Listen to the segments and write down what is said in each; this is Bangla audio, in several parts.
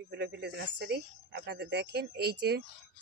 বিপুলা ভিলেজ নার্সারি। আপনাদের দেখেন এই যে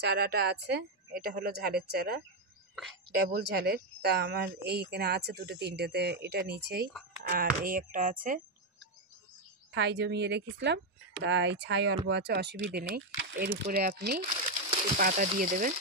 চারাটা আছে, এটা হলো ঝালের চারা, ডাবল ঝালের। তা আমার এইখানে আছে দুটো তিনটেতে, এটা নিচেই। আর এই একটা আছে, ছাই জমিয়ে রেখেছিলাম, তাই ছাই অল্প আছে, অসুবিধে নেই। এর উপরে আপনি পাতা দিয়ে দেবেন,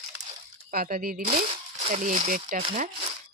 পাতা দিয়ে দিলে তাহলে এই বেডটা আপনার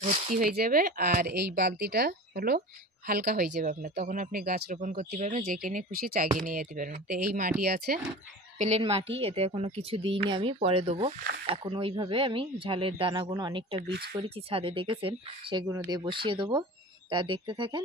ভর্তি হয়ে যাবে। আর এই বালতিটা হলো হালকা হয়ে যাবে আপনার, তখন আপনি গাছ রোপণ করতে পারবেন, যেখানে খুশি চাগিয়ে নিয়ে যেতে পারবেন। তো এই মাটি আছে, প্লেন মাটি, এতে এখনও কিছু দিইনি, আমি পরে দেবো। এখন ওইভাবে আমি ঝালের দানাগুলো অনেকটা বীজ করেছি ছাদে, দেখেছেন, সেগুলো দিয়ে বসিয়ে দেবো। তা দেখতে থাকেন।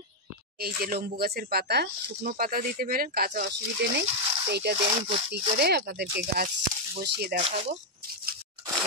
এই যে লম্বু গাছের পাতা, শুকনো পাতা দিতে পারেন, কাঁচা অসুবিধে নেই। তো এইটা দিয়ে আমি ভর্তি করে আপনাদেরকে গাছ বসিয়ে দেখাবো।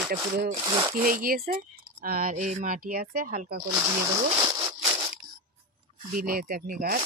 এটা পুরো ভর্তি হয়ে গিয়েছে। আর এই মাটি আছে, হালকা করে দিয়ে দেবো, দিলে এতে আপনি গাছ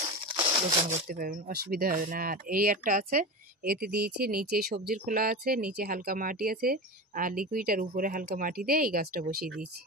রোপণ করতে পারবেন, অসুবিধা হবে না। আর এই একটা আছে, এতে দিয়েছি, নিচে সবজির খোলা আছে, নিচে হালকা মাটি আছে, আর লিকুইড, আর উপরে হালকা মাটি দিয়ে এই গাছটা বসিয়ে দিয়েছি।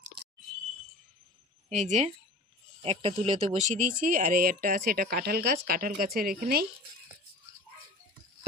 এই যে একটা তুলেতে বসিয়ে দিয়েছি। আর এই একটা আছে, এটা কাঁঠাল গাছ, কাঁঠাল গাছের এখানেই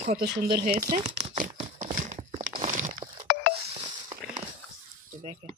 কত সুন্দর হয়েছে দেখেন,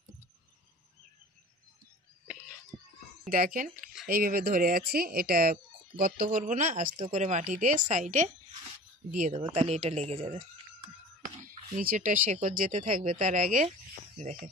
দেখেন এইভাবে ধরে আছি। এটা গর্ত করব না, আস্ত করে মাটি দিয়ে সাইডে দিয়ে দেবো, তাহলে এটা লেগে যাবে, নিচেরটা শেকড় যেতে থাকবে তার আগে। দেখেন,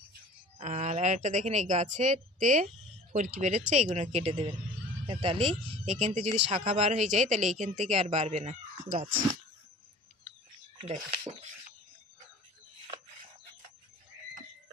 আর একটা দেখেন, এই গাছেতে ফড়কি বেরোচ্ছে, এইগুলো কেটে দেবেন, তাহলে এখান থেকে যদি শাখা বার হয়ে যায় তাহলে এখান থেকে আর বাড়বে না গাছ। দেখেন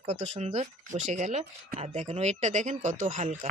কত সুন্দর বসে গেল। আর দেখেন ওয়েটটা দেখেন কত হালকা।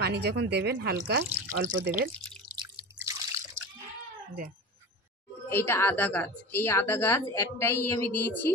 পানি যখন দেবেন হালকা অল্প দেবেন। দেখ, এইটা আদা গাছ, এই আদা গাছ একটাই আমি দিয়েছি,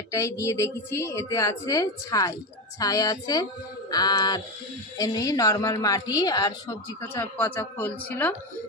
একটাই দিয়ে দেখেছি, এতে আছে ছাই, ছাই আছে, আর এমনি নর্মাল মাটি, আর সবজি পচা খোল ছিল,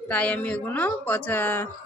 তাই আমি ওগুলো পচা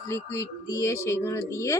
লিকুইড দিয়ে সেইগুলো দিয়ে,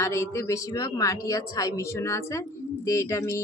আর এতে বেশিরভাগ মাটি আর ছাই মিশানো আছে, দিয়ে এটা আমি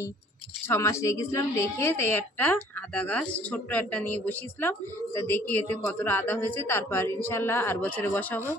6 মাস রেখেছিলাম, রেখে তাই একটা আদা গাছ ছোট্ট একটা নিয়ে বসিয়েছিলাম। তো দেখি এতে কতটা আদা হয়েছে, তারপর ইনশাল্লাহ আর বছরে বসাবো।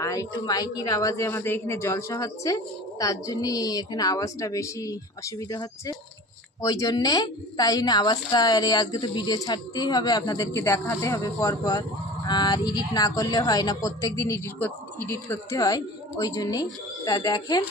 আর একটু মাইকির আওয়াজে আমাদের এখানে জলসা হচ্ছে, তার জন্যে এখানে আওয়াজটা বেশি অসুবিধা হচ্ছে, ওই জন্যে, তাই জন্য আওয়াজটা। আজকে তো ভিডিও ছাড়তেই হবে, আপনাদেরকে দেখাতে হবে পরপর, আর এডিট না করলে হয় না, প্রত্যেক দিন এডিট করতে হয়, ওই জন্যেই। তা দেখেন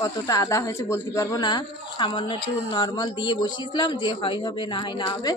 কতটা আদা হয়েছে বলতে পারবো না, সামান্য একটু নর্মাল দিয়ে বসিয়েছিলাম, যে হয় হবে, না হয় না হবে,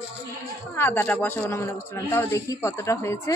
আদাটা বসাবো না মনে করছিলাম, তাও দেখি কতটা হয়েছে।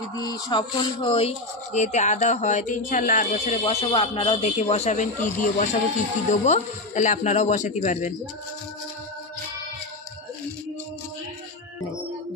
যদি সফল হই, এতে আদা হয়, তো ইনশাল্লাহ আর বছরে বসাবো, আপনারাও দেখে বসাবেন, কি দিয়ে বসাবো, কি কি দেবো, তাহলে আপনারাও বসাতে পারবেন।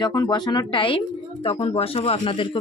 যখন বসানোর টাইম তখন বসাবো, আপনাদেরকে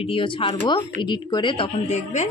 ভিডিও ছাড়বো এডিট করে, তখন দেখবেন।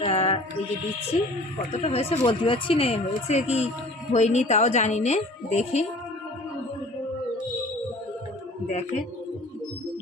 তা এই যে দিচ্ছি, কতটা হয়েছে বলতে পারছি না, হয়েছে কি হয়নি তাও জানি না, দেখি। দেখে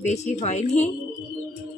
বেশি হয়নি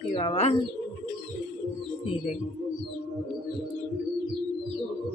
কি বাবা, এই দেখুন,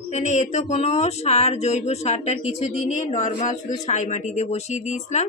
এখানে এ তো কোনো সার, জৈব সারটার কিছু দিনই, নর্মাল শুধু ছাই মাটি দিয়ে বসিয়ে দিয়েছিলাম।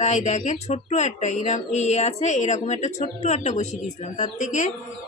তাই দেখেন ছোট্ট একটা এরকম আছে, এরকম একটা ছোট্ট একটা বসিয়ে দিয়েছিলাম, তার থেকে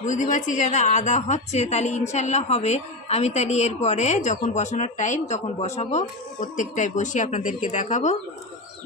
বুঝতে পারছি যারা আদা হচ্ছে, তাহলে ইনশাল্লাহ হবে। আমি তাহলে এরপরে যখন বসানোর টাইম তখন বসাবো, প্রত্যেকটাই বসিয়ে আপনাদেরকে দেখাবো।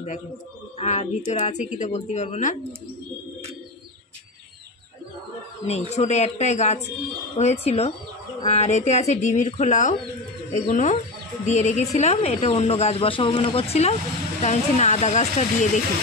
দেখেন, আর ভিতরে আছে কি তো বলতে পারবো না, নেই, ছোট একটাই গাছ হয়েছিল। আর এতে আছে ডিমির খোলাও, এগুলো দিয়ে রেখেছিলাম, এটা অন্য গাছ বসাবো মনে করছিলাম, তাই না আদা গাছটা দিয়ে দেখি।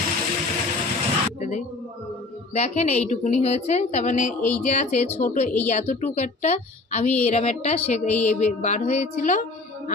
দেখেন এইটুকুনি হয়েছে, তার মানে এই যে আছে ছোট, এই এতটুকু একটা আমি এরম একটা এই বার হয়েছিল,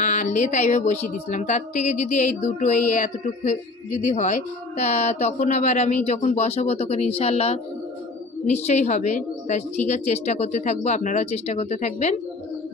আর লেতা এইভাবে বসিয়ে দিয়েছিলাম, তার থেকে যদি এই দুটো এই এতটুকু যদি হয়, তা তখন আবার আমি যখন বসাবো তখন ইনশাল্লাহ নিশ্চয়ই হবে। তাই ঠিক আছে, চেষ্টা করতে থাকবো, আপনারাও চেষ্টা করতে থাকবেন।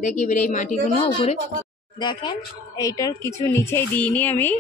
দেখি এবার এই মাটিগুলো উপরে দেখেন, এইটার কিছু নিচেই দিইনি আমি,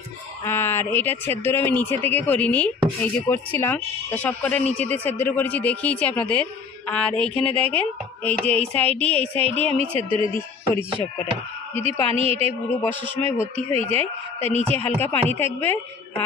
আর এইটার ছেদ্র আমি নিচে থেকে করিনি, এই যে করছিলাম, তো সব কটা নিচেতে ছেদ্র করেছি, দেখিয়েছি আপনাদের। আর এইখানে দেখেন, এই যে এই সাইডে আমি ছেদ্র করেছি সব কটা। যদি পানি এটাই পুরো বর্ষার সময় ভর্তি হয়ে যায়, তা নিচে হালকা পানি থাকবে,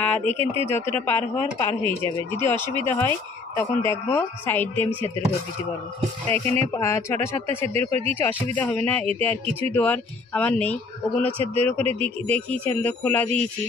আর এখান থেকে যতটা পার হওয়ার পার হয়ে যাবে। যদি অসুবিধা হয় তখন দেখবো সাইড দিয়ে আমি সেদ্ধ করে দিতে পারবো। তাই এখানে 6টা 7টা সেদ্ধ করে দিয়েছি, অসুবিধা হবে না, এতে আর কিছুই দেওয়ার আমার নেই। ওগুলো সেদ্ধ করে দেখিয়েছি, আমি খোলা দিয়েছি,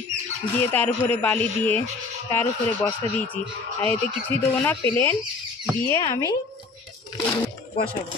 দিয়ে তার উপরে বালি দিয়ে তার উপরে বস্তা দিয়েছি। আর এতে কিছুই দেবো না, প্লেন দিয়ে আমি এগুলো বসাবো।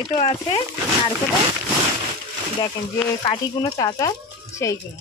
এতেও আছে আর কোনো দেখেন যে কাঠিগুলো চাচা সেইগুলো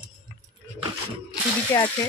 দিতে আছে,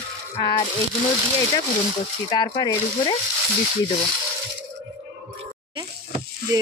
আর এগুলো দিয়ে এটা পূরণ করছি। তারপর এর উপরে বিছড়ি দেবো। যে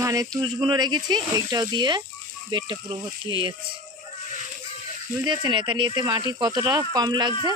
ধানের তুষগুলো রেখেছি এইটাও দিয়ে বেডটা পুরো ভর্তি হয়ে যাচ্ছে, বুঝতে পারছেন? তাহলে এতে মাটি কতটা কম লাগছে।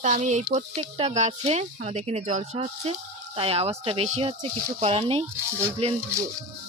তা আমি এই প্রত্যেকটা গাছে আমাদের এখানে জলসা হচ্ছে, তাই আওয়াজটা বেশি হচ্ছে, কিছু করার নেই। বুঝলেন,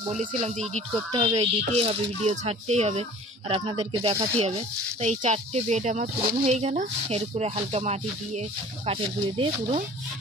বলেছিলাম যে এডিট করতে হবে, দিতেই হবে, ভিডিও ছাড়তেই হবে, আর আপনাদেরকে দেখাতেই হবে। তো এই 4টে বেড আমার পূরণ হয়ে গেল। এর উপরে হালকা মাটি দিয়ে কাঠের গুঁড়ো দিয়ে পুরো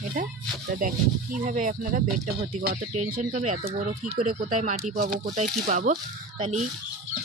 এটা। তা দেখেন কীভাবে আপনারা বেডটা ভর্তি করো, অত টেনশন করবে এত বড় কী করে, কোথায় মাটি পাবো, কোথায় কি পাবো, তাহলে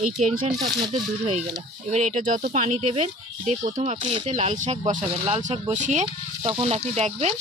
এই টেনশনটা আপনাদের দূর হয়ে গেল। এবার এটা যত পানি দেবেন দিয়ে প্রথম আপনি এতে লাল শাক বসাবেন। লাল শাক বসিয়ে তখন আপনি দেখবেন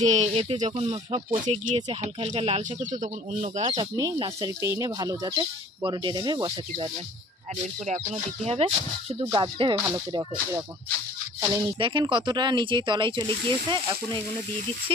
যে এতে যখন সব পচে গিয়েছে, হালকা হালকা লাল শাক হতো, তখন অন্য গাছ আপনি নার্সারিতে এনে ভালো যাতে বড় ড্রামে বসাতে পারবেন। আর এরপরে এখনও দিতে হবে, শুধু গাঁথতে হবে ভালো করে এরকম। তাহলে দেখেন কতটা নিচেই তলায় চলে গিয়েছে। এখনও এগুলো দিয়ে দিচ্ছি।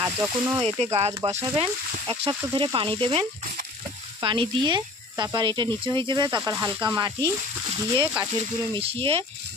আর যখনও এতে গাছ বসাবেন 1 সপ্তাহ ধরে পানি দেবেন, পানি দিয়ে তারপর এটা নিচে হয়ে যাবে। তারপর হালকা মাটি দিয়ে কাঠের গুঁড়ো মিশিয়ে,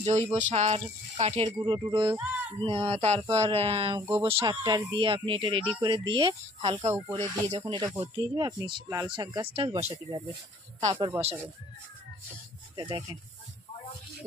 জৈব সার, কাঠের গুঁড়ো টুড়ো, তারপর গোবর সারটার দিয়ে আপনি এটা রেডি করে দিয়ে হালকা উপরে দিয়ে যখন এটা ভর্তি হয়ে যাবে, আপনি লাল শাক গাছটা বসাতে পারবেন। তারপর বসাবেন। তো দেখেন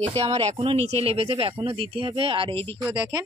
এতে আমার এখনও নিচে লেবে যাবে, এখনও দিতে হবে। আর এইদিকেও দেখেন,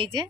এই যে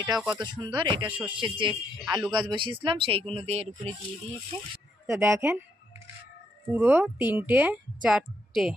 এটাও কত সুন্দর, এটা সর্ষের যে আলু গাছ বসিয়েছিলাম সেইগুলো দিয়ে এর উপরে দিয়ে দিয়েছি। তো দেখেন পুরো 3টে 4টে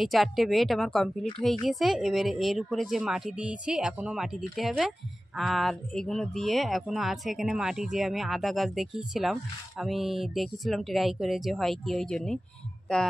এই 4টে বেড আমার কমপ্লিট হয়ে গিয়েছে। এবারে এর উপরে যে মাটি দিয়েছি এখনও মাটি দিতে হবে। আর এগুলো দিয়ে এখনও আছে এখানে মাটি, যে আমি আদা গাছ দেখিয়েছিলাম, আমি দেখেছিলাম ট্রাই করে যে হয় কি, ওই জন্যে। তা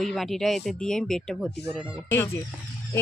ওই মাটিটা এতে দিয়ে আমি বেডটা ভর্তি করে নেবো।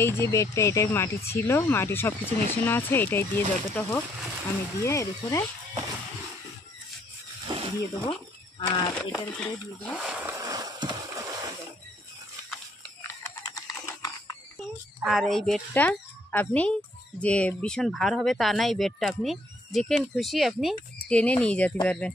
এই যে বেডটা, এটাই মাটি ছিল, মাটি সব কিছু মেশানো আছে, এটাই দিয়ে যতটা হোক আমি দিয়ে এর উপরে দিয়ে দেবো। আর এটার উপরে দিয়ে দেবো। আর এই বেডটা আপনি যে ভীষণ ভার হবে তা না, এই বেডটা আপনি যেখানে খুশি আপনি টেনে নিয়ে যেতে পারবেন।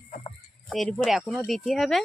এর উপর এখনও দিতে হবে,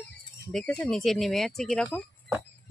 দেখেছেন নিচে নেমে যাচ্ছে কীরকম,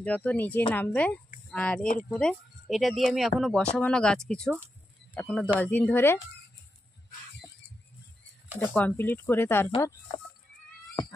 যত নিচে নামবে। আর এর উপরে এটা দিয়ে আমি এখনও বসাবো না গাছ কিছু, এখনও 10 দিন ধরে এটা কমপ্লিট করে তারপর,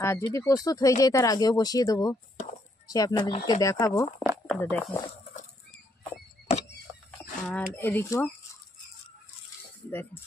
আর যদি প্রস্তুত হয়ে যায় তার আগেও বসিয়ে দেবো, সে আপনাদেরকে দেখাবো। দেখেন আর এদিকেও দেখেন,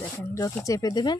দেখেন যত চেপে দেবেন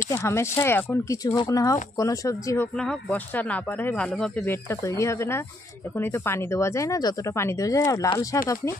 এতে হামেশাই, এখন কিছু হোক না হোক, কোনো সবজি হোক না হোক, বর্ষা না পার হয়ে ভালোভাবে বেডটা তৈরি হবে না। এখনই তো পানি দেওয়া যায় না, যতটা পানি দেওয়া যায়। আর লাল শাক আপনি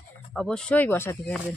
অবশ্যই বসাতে পারবেন।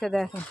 তো দেখেন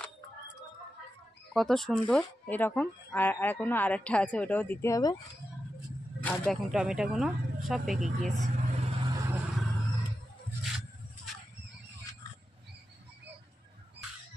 কত সুন্দর এরকম। আর এখনও আরেকটা আছে, ওটাও দিতে হবে। আর দেখেন টমেটোগুলো সব পেকে গিয়েছে।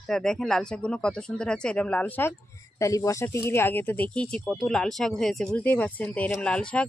তা দেখেন লাল শাকগুলো কত সুন্দর আছে। এরকম লাল শাক তাহলে বসাতে গিয়ে আগে তো দেখিয়েছি কত লাল শাক হয়েছে, বুঝতেই পারছেন। তো এরকম লাল শাক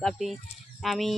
আমি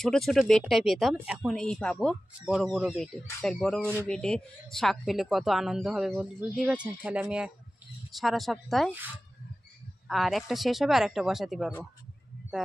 ছোট ছোট বেডটাই পেতাম, এখন এই পাবো বড় বড় বেডে। তাই বড় বড় বেডে শাক পেলে কত আনন্দ হবে বুঝতেই পারছেন। তাহলে আমি সারা সপ্তাহে আর একটা শেষ হবে, আর একটা বসাতে পারবো। তা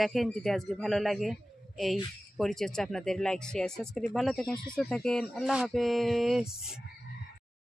দেখেন, যদি আজকে ভালো লাগে এই পরিচর্যা আপনাদের, লাইক শেয়ার সাবস্ক্রাইব, ভালো থাকেন, সুস্থ থাকেন, আল্লাহ হাফেজ।